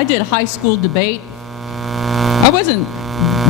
I did high school debate. I wasn't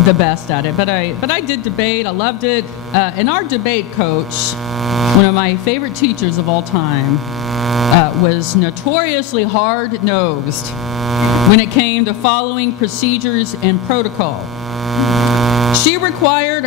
the best at it, but I did debate. I loved it. And our debate coach, one of my favorite teachers of all time, was notoriously hard-nosed when it came to following procedures and protocol. She required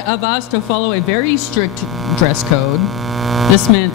of us to follow a very strict dress code. This meant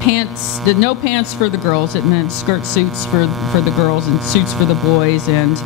pants, no pants for the girls. It meant skirt suits for the girls and suits for the boys, and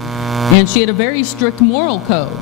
she had a very strict moral code.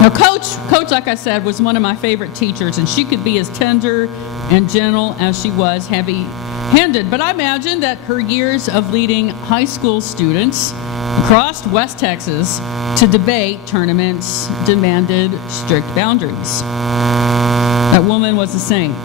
Now, Coach, like I said, was one of my favorite teachers, and she could be as tender and gentle as she was heavy-handed. But I imagine that her years of leading high school students across West Texas to debate tournaments demanded strict boundaries. That woman was a saint.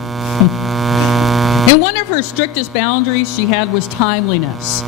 And one of her strictest boundaries she had was timeliness.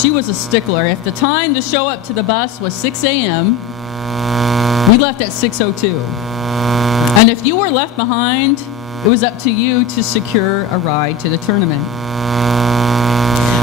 She was a stickler. If the time to show up to the bus was 6 a.m., we left at 6:02. And if you were left behind, it was up to you to secure a ride to the tournament.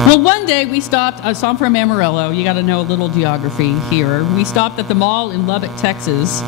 Well, one day we stopped, so I'm from Amarillo, you got to know a little geography here. We stopped at the mall in Lubbock, Texas,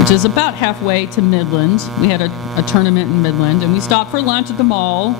which is about halfway to Midland. We had a tournament in Midland, and we stopped for lunch at the mall.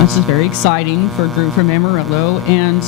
This is very exciting for a group from Amarillo. And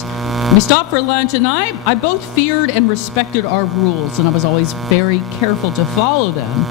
we stopped for lunch, and I both feared and respected our rules, and I was always very careful to follow them.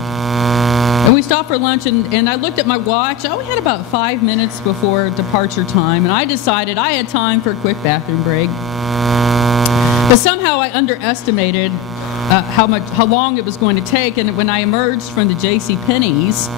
And we stopped for lunch, and I looked at my watch. I only had about 5 minutes before departure time, and I decided I had time for a quick bathroom break. But somehow I underestimated how long it was going to take, and when I emerged from the J.C. Penney's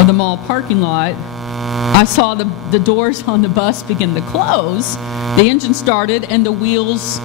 of the mall parking lot, I saw the doors on the bus begin to close, the engine started, and the wheels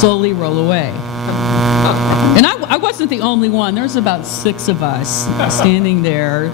slowly roll away. And I wasn't the only one. There was about 6 of us standing there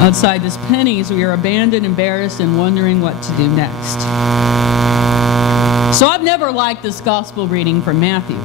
outside this Penny's. We were abandoned, embarrassed, and wondering what to do next. So I've never liked this gospel reading from Matthew.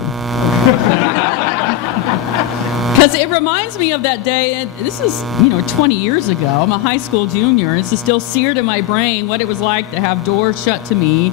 Because it reminds me of that day, and this is, 20 years ago. I'm a high school junior. It's still seared in my brain what it was like to have doors shut to me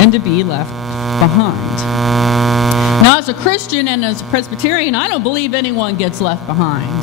and to be left behind. Now, as a Christian and as a Presbyterian, I don't believe anyone gets left behind.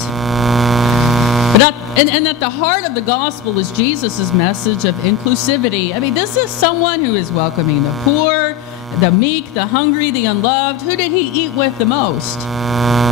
But at the heart of the gospel is Jesus' message of inclusivity. I mean, this is someone who is welcoming the poor, the meek, the hungry, the unloved. Who did he eat with the most?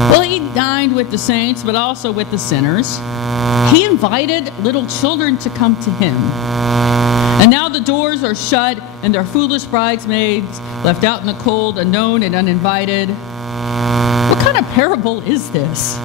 Well, he dined with the saints, but also with the sinners. He invited little children to come to him. And now the doors are shut, and their foolish bridesmaids left out in the cold, unknown and uninvited. What kind of parable is this?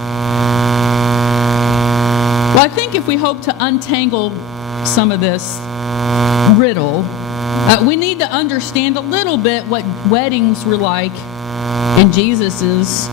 Well, I think if we hope to untangle some of this riddle, we need to understand a little bit what weddings were like in Jesus'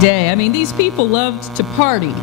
day. I mean, these people loved to party.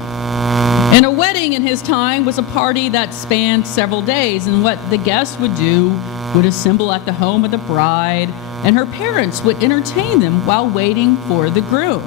And a wedding in his time was a party that spanned several days. And what the guests would do would assemble at the home of the bride, and her parents would entertain them while waiting for the groom.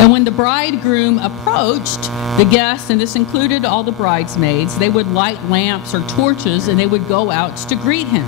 And when the bridegroom approached, the guests, and this included all the bridesmaids, they would light lamps or torches, and they would go out to greet him.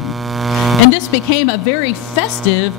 And this became a very festive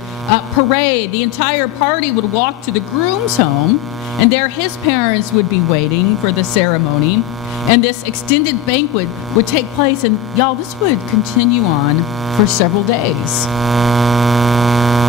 parade. The entire party would walk to the groom's home, and there his parents would be waiting for the ceremony. And this extended banquet would take place, and y'all, this would continue on for several days.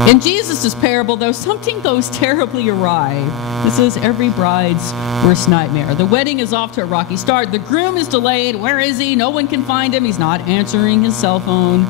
In Jesus' parable, though, something goes terribly awry. This is every bride's worst nightmare. The wedding is off to a rocky start. The groom is delayed. Where is he? No one can find him. He's not answering his cell phone.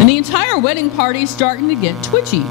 And the entire wedding party is starting to get twitchy.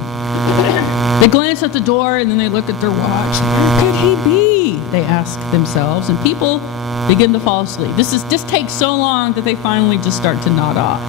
They glance at the door, and then they look at their watch. Where could he be? They ask themselves, and people begin to fall asleep. This takes so long that they finally just start to nod off.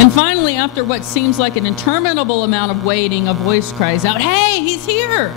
And finally, after what seems like an interminable amount of waiting, a voice cries out, "Hey, he's here!"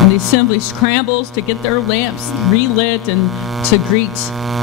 And they simply scrambles to get their lamps relit and to greet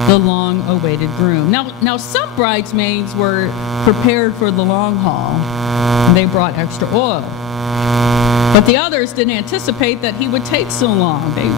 the long-awaited groom. Now, some bridesmaids were prepared for the long haul, and they brought extra oil. But the others didn't anticipate that he would take so long. They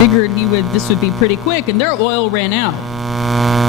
figured this would be pretty quick, and their oil ran out.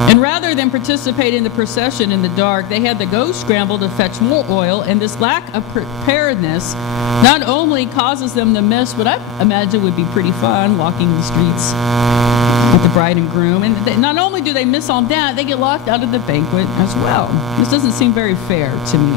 And rather than participate in the procession in the dark, they had to go scramble to fetch more oil, and this lack of preparedness not only causes them to miss what I imagine would be pretty fun, walking the streets with the bride and groom, and not only do they miss on that, they get locked out of the banquet as well. This doesn't seem very fair to me.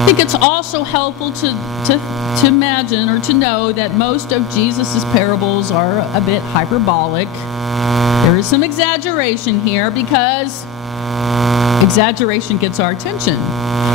I think it's also helpful to imagine or to know that most of Jesus' parables are a bit hyperbolic. There is some exaggeration here because exaggeration gets our attention.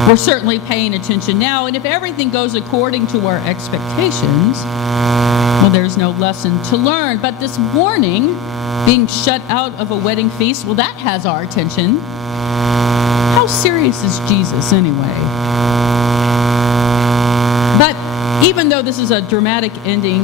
We're certainly paying attention now, and if everything goes according to our expectations, well, there's no lesson to learn. But this morning, being shut out of a wedding feast, well, that has our attention. How serious is Jesus anyway? But even though this is a dramatic ending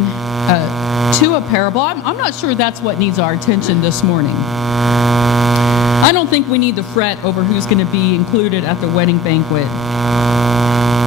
to a parable, I'm not sure that's what needs our attention this morning. I don't think we need to fret over who's going to be included at the wedding banquet.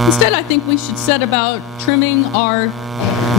Instead, I think we should set about trimming our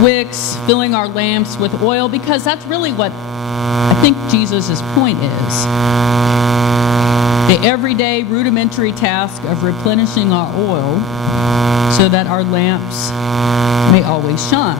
wicks, filling our lamps with oil, because that's really what I think Jesus' point is. The everyday rudimentary task of replenishing our oil so that our lamps may always shine.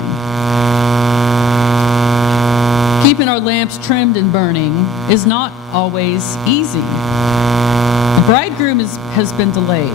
Keeping our lamps trimmed and burning is not always easy. The bridegroom has been delayed.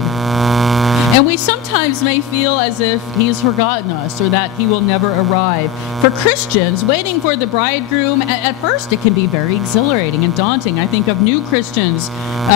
And we sometimes may feel as if he has forgotten us or that he will never arrive. For Christians, waiting for the bridegroom, at first it can be very exhilarating and daunting. I think of new Christians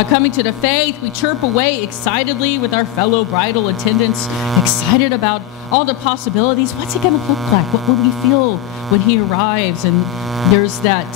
coming to the faith. We chirp away excitedly with our fellow bridal attendants, excited about all the possibilities. What's he going to look like? What will we feel when he arrives? And there's that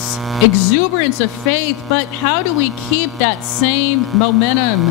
exuberance of faith, but how do we keep that same momentum?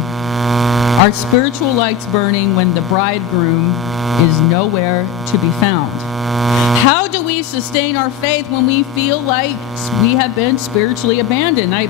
Our spiritual lights burning when the bridegroom is nowhere to be found. How do we sustain our faith when we feel like we have been spiritually abandoned? I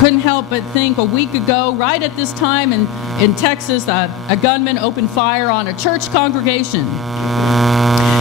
couldn't help but think a week ago, right at this time in Texas, a gunman opened fire on a church congregation.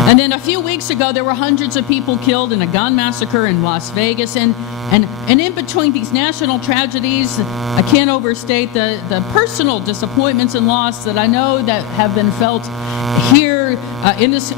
And then a few weeks ago, there were hundreds of people killed in a gun massacre in Las Vegas. And in between these national tragedies, I can't overstate the personal disappointments and loss that I know that have been felt here in this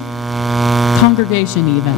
congregation even.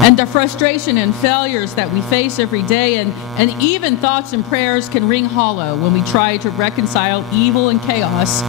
And the frustration and failures that we face every day, and even thoughts and prayers can ring hollow when we try to reconcile evil and chaos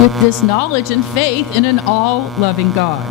with this knowledge and faith in an all-loving God.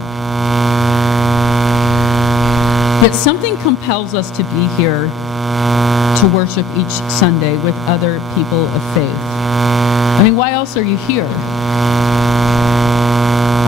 Yet something compels us to be here to worship each Sunday with other people of faith. I mean, why else are you here?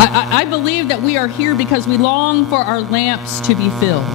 I believe that we are here because we long for our lamps to be filled.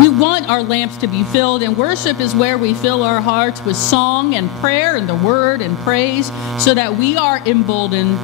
We want our lamps to be filled, and worship is where we fill our hearts with song and prayer and the word and praise so that we are emboldened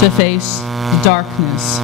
to face the darkness.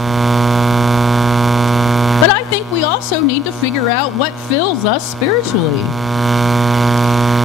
But I think we also need to figure out what fills us spiritually.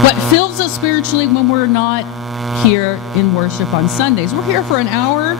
What fills us spiritually when we're not here in worship on Sundays. We're here for an hour,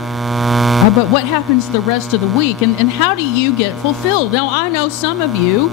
but what happens the rest of the week? And how do you get fulfilled? Now, I know some of you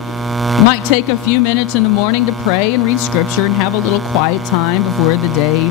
might take a few minutes in the morning to pray and read scripture and have a little quiet time before the day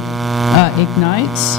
ignites.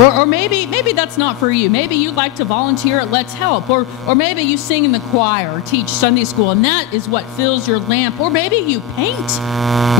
Or maybe that's not for you. Maybe you'd like to volunteer at Let's Help. Or maybe you sing in the choir or teach Sunday school, and that is what fills your lamp. Or maybe you paint.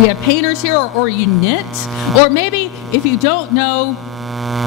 We have painters here, or you knit. Or maybe if you don't know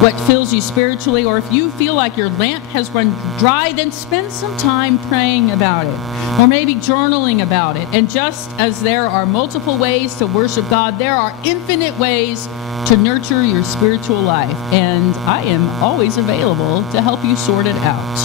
what fills you spiritually, or if you feel like your lamp has run dry, then spend some time praying about it, or maybe journaling about it. And just as there are multiple ways to worship God, there are infinite ways to nurture your spiritual life, and I am always available to help you sort it out.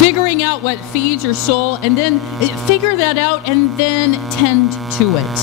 Figuring out what feeds your soul, and then figure that out and then tend to it,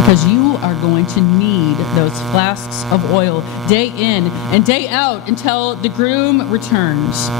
because you are going to need those flasks of oil day in and day out until the groom returns.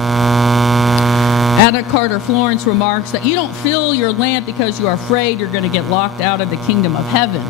Anna Carter Florence remarks that you don't fill your lamp because you are afraid you're going to get locked out of the kingdom of heaven.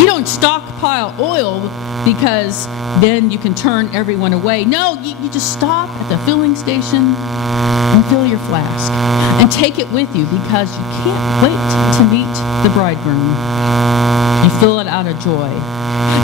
You don't stockpile oil because then you can turn everyone away. No, you just stop at the filling station and fill your flask and take it with you because you can't wait to meet the bridegroom. You fill it out of joy.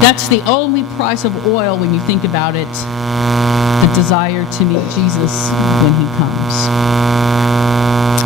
That's the only price of oil when you think about it, the desire to meet Jesus when he comes.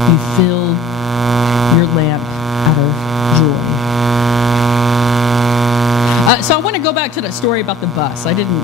You fill your lamp out of joy. So I want to go back to that story about the bus. I didn't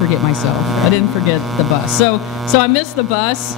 forget myself. I didn't forget the bus. So I missed the bus.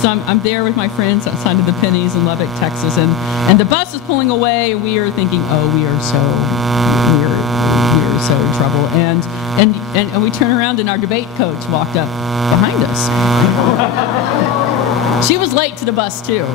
So I'm there with my friends outside of the Pennies in Lubbock, Texas, and the bus is pulling away, and we are thinking, oh, we are so in trouble. And we turn around, and our debate coach walked up behind us. She was late to the bus too.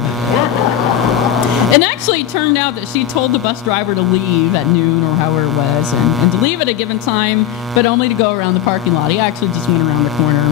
And actually, it turned out that she told the bus driver to leave at noon or however it was, and to leave at a given time, but only to go around the parking lot. He actually just went around the corner.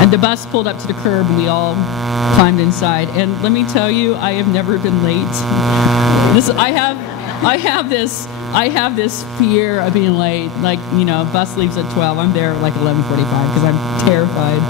And the bus pulled up to the curb, and we all climbed inside. And let me tell you, I have never been late. I have this fear of being late. Like, bus leaves at 12. I'm there at like 11:45 because I'm terrified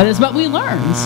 of this. But we learned.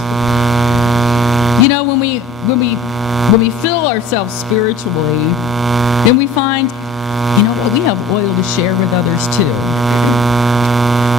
When we fill ourselves spiritually, then we find, what, we have oil to share with others too.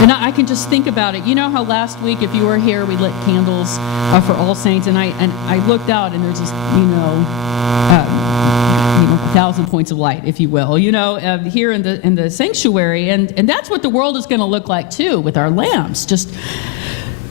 And I can just think about it. You know how last week, if you were here, we lit candles for All Saints, and I looked out, and there's just 1,000 points of light, if you will, here in the sanctuary, and that's what the world is going to look like too, with our lamps. Just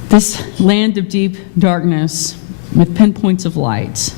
this land of deep darkness with pinpoints of light.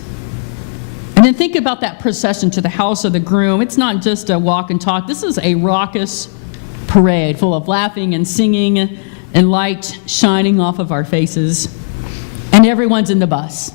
And then think about that procession to the house of the groom. It's not just a walk and talk. This is a raucous parade full of laughing and singing and light shining off of our faces. And everyone's in the bus.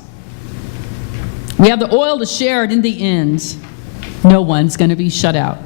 We have the oil to share, and in the end, no one's going to be shut out.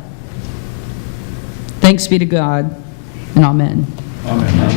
Thanks be to God, and amen. Amen.